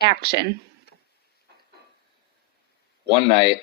Action. One night,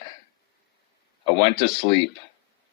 I went to sleep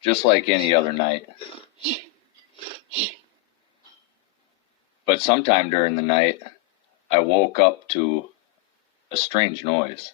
just like any other night. But sometime during the night, I woke up to a strange noise.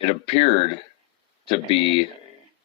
It appeared to be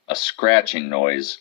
a scratching noise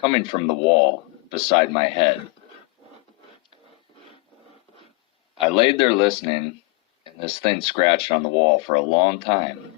coming from the wall beside my head. I laid there listening, and this thing scratched on the wall for a long time.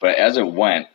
But as it went,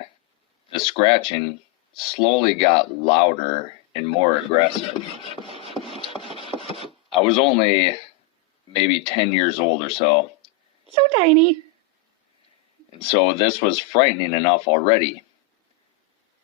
the scratching slowly got louder and more aggressive. I was only maybe 10 years old or so. So tiny. And so this was frightening enough already.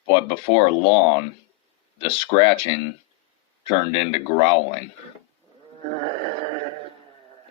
But before long, the scratching turned into growling.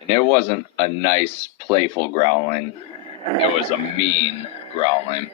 And it wasn't a nice, playful growling. It was a mean growling.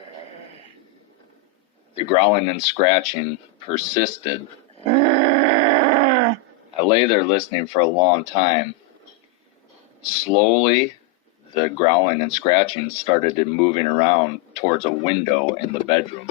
The growling and scratching persisted. I lay there listening for a long time. Slowly, the growling and scratching started moving around towards a window in the bedroom.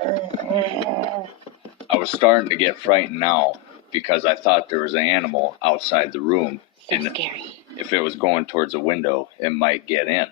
I was starting to get frightened now because I thought there was an animal outside the room. So scary. If it was going towards a window, it might get in.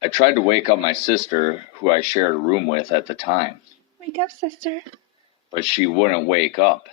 I tried to wake up my sister, who I shared a room with at the time. Wake up, sister. But she wouldn't wake up.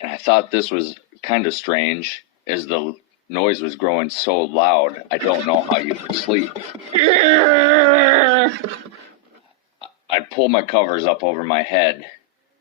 And I thought this was kind of strange, as the noise was growing so loud, I don't know how you could sleep. I pulled my covers up over my head,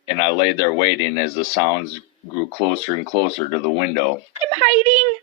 and I laid there waiting as the sounds grew closer and closer to the window. I'm hiding.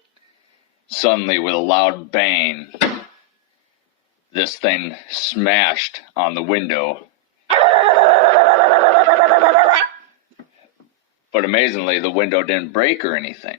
Suddenly, with a loud bang, this thing smashed on the window. But amazingly, the window didn't break or anything.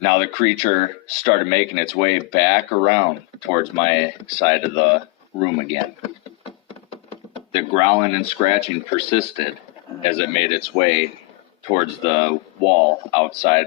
Now the creature started making its way back around towards my side of the room again. The growling and scratching persisted as it made its way towards the wall outside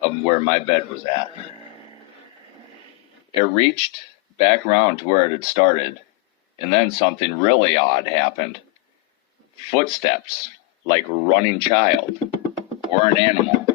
of where my bed was at. It reached back around to where it had started, and then something really odd happened. Footsteps, like a running child or an animal,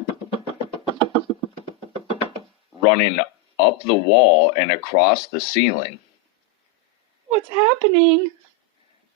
running up the wall and across the ceiling. What's happening?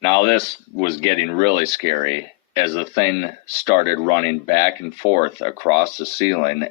Now this was getting really scary as the thing started running back and forth across the ceiling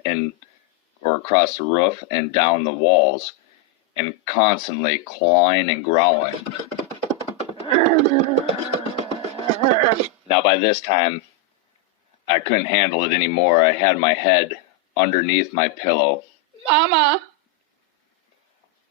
or across the roof and down the walls, and constantly clawing and growling. Now by this time, I couldn't handle it anymore. I had my head underneath my pillow. Mama!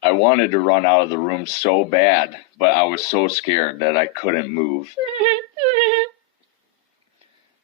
I wanted to run out of the room so bad, but I was so scared that I couldn't move.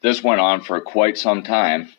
This went on for quite some time,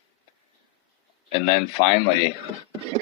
and then finally,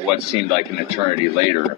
what seemed like an eternity later,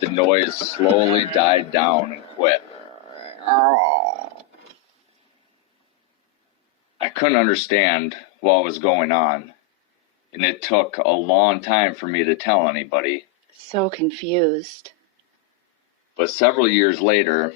the noise slowly died down and quit. I couldn't understand what was going on, and it took a long time for me to tell anybody. So confused. But several years later,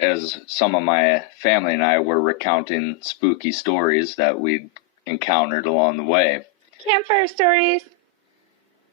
as some of my family and I were recounting spooky stories that we'd encountered along the way, Campfire stories.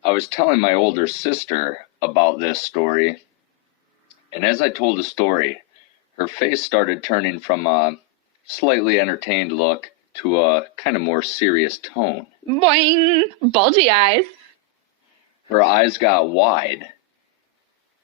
I was telling my older sister about this story, and as I told the story, her face started turning from a slightly entertained look to a kind of more serious tone. Boing! Bulgy eyes. Her eyes got wide,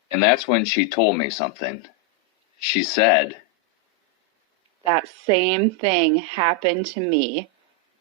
and that's when she told me something. She said, That same thing happened to me.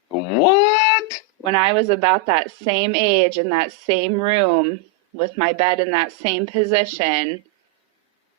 What? When I was about that same age in that same room with my bed in that same position,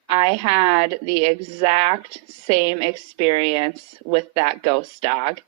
I had the exact same experience with that ghost dog.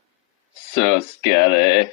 So scary.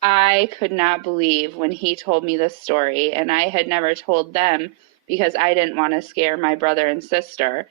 I could not believe when he told me this story, and I had never told them because I didn't want to scare my brother and sister.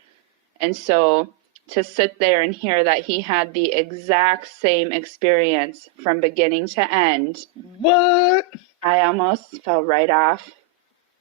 And so to sit there and hear that he had the exact same experience from beginning to end. What? I almost fell right off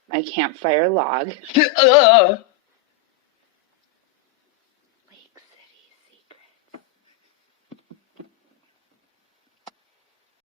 my campfire log.